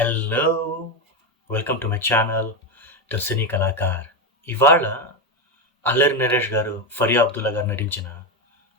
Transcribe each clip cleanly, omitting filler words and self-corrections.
Hello! Welcome to my channel the Cine Kalakar. ఇవాళ అల్లరి నరేష్ గారు, ఫరియా అబ్దుల్లా గారు నటించిన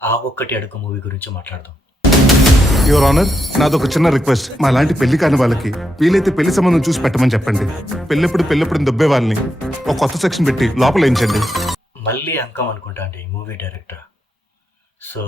'ఆ ఒక్కటి అడుగు' మూవీ గురించి మాట్లాడదాం. యువర్ ఆనర్, నాదొక చిన్న రిక్వెస్ట్. మా లాంటి పెళ్లి కాని వాళ్ళకి వీలైతే పెళ్లి సంబంధం చూసి పెట్టమని చెప్పండి. పెళ్ళెప్పుడు దొబ్బే వాళ్ళని ఒక కొత్త సెక్షన్ పెట్టి లోపల వేయించండి. మళ్ళీ అంకం అనుకుంటా అండి ఈ movie director. So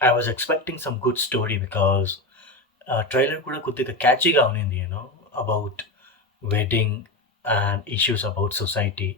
I was expecting some good story because trailer కూడా కొద్దిగా క్యాచీగా ఉన్నింది, about wedding and issues about society.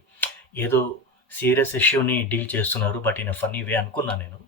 ఏదో సీరియస్ ఇష్యూని డీల్ చేస్తున్నారు, బట్ ఇన్ అ ఫన్నీ వే అనుకున్నాను నేను.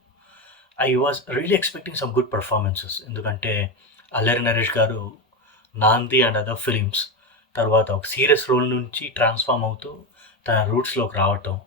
I was really expecting some good performances. ఎందుకంటే అల్లరి నరేష్ గారు 'నాంది' అండ్ అదర్ ఫిలిమ్స్ తర్వాత ఒక సీరియస్ రోల్ నుంచి ట్రాన్స్ఫార్మ్ అవుతూ తన రూట్స్లోకి రావటం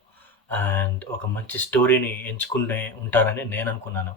అండ్ ఒక మంచి స్టోరీని ఎంచుకునే ఉంటారని నేను అనుకున్నాను.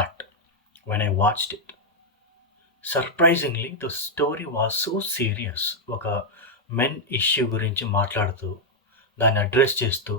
But when I watched it, surprisingly the story was so serious. ఒక మెన్ ఇష్యూ గురించి మాట్లాడుతూ దాన్ని అడ్రస్ చేస్తూ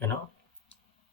యూనో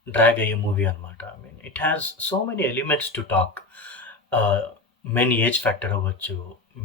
డ్రాగ్ అయ్యే మూవీ అనమాట. I mean it has so many elements to talk. Men age factor అవ్వచ్చు,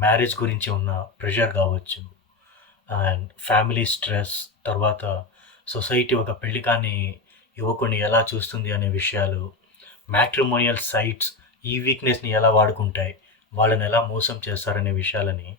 మ్యారేజ్ గురించి ఉన్న ప్రెషర్ కావచ్చు, అండ్ ఫ్యామిలీ స్ట్రెస్, తర్వాత సొసైటీ ఒక పెళ్ళికాని యువకుని ఎలా చూస్తుంది అనే విషయాలు, మ్యాట్రిమోనియల్ సైట్స్ ఈ వీక్నెస్ని ఎలా వాడుకుంటాయి, వాళ్ళని ఎలా మోసం చేస్తారనే విషయాలని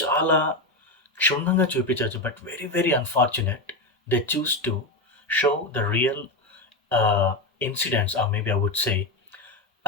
చాలా క్షుణ్ణంగా చూపించవచ్చు. But very very unfortunate they choose to show the real incidents, or maybe I would say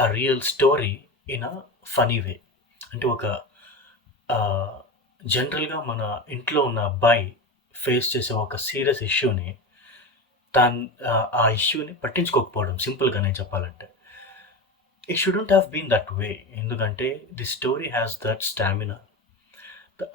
a real story in a funny way. అంటే ఒక జనరల్గా మన ఇంట్లో ఉన్న అబ్బాయి ఫేస్ చేసే ఒక సీరియస్ ఇష్యూని ఆ ఇష్యూని పట్టించుకోకపోవడం, సింపుల్గా నేను చెప్పాలంటే. It shouldn't have been that way. ఎందుకంటే the story has that stamina.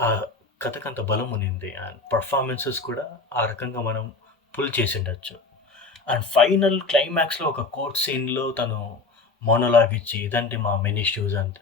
ఆ కథకంత బలం ఉన్నింది అండ్ పర్ఫార్మెన్సెస్ కూడా ఆ రకంగా మనం పుల్ చేసి ఉండొచ్చు. అండ్ ఫైనల్ క్లైమాక్స్లో ఒక కోర్ట్ సీన్లో తను మోనోలాగ్ ఇచ్చి ఇదంటే మా మెనీ ఇష్యూస్ అండ్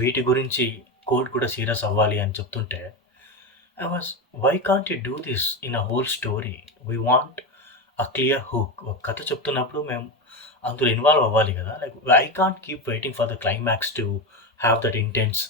వీటి గురించి కోర్ట్ కూడా సీరియస్ అవ్వాలి అని చెప్తుంటే I was, why can't you do this in a whole story? We want a clear hook. ఒక కథ చెప్తున్నప్పుడు మేము అందులో ఇన్వాల్వ్ అవ్వాలి కదా. Like I can't keep waiting for the climax to have that intense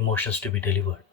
emotions to be delivered.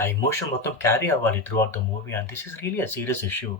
ఆ emotion మొత్తం carry అవ్వాలి throughout the movie and this is really a serious issue,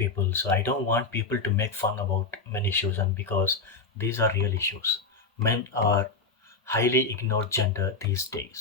people. So I don't want people to make fun about men issues, and because these are real issues. Men are highly ignored gender these days.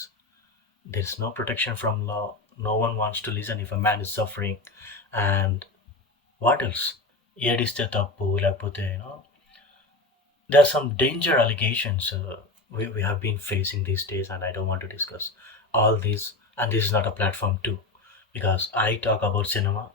There is no protection from law. No one wants to listen if a man is suffering. And what else? ఏడిస్తే తప్పు లేకపోతే there are some danger allegations we have been facing these days, and I don't want to discuss all these, and this is not a platform too, because I talk about cinema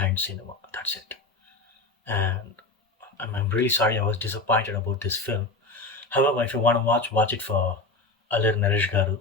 and cinema, that's it. And I'm really sorry I was disappointed about this film. However, if you want to watch it for Allir Naresh Garu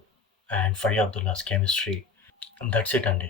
and Faria Abdullah's chemistry, and that's it అండి.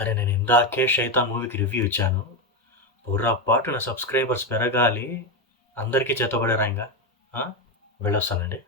అరే నేను ఇందాకే శైతాన్ మూవీకి review ఇచ్చాను. పొర్రపాటు నా subscribers పెరగాలి, అందరికీ చేతబడేరా ఇంకా. వెళ్ళొస్తానండి.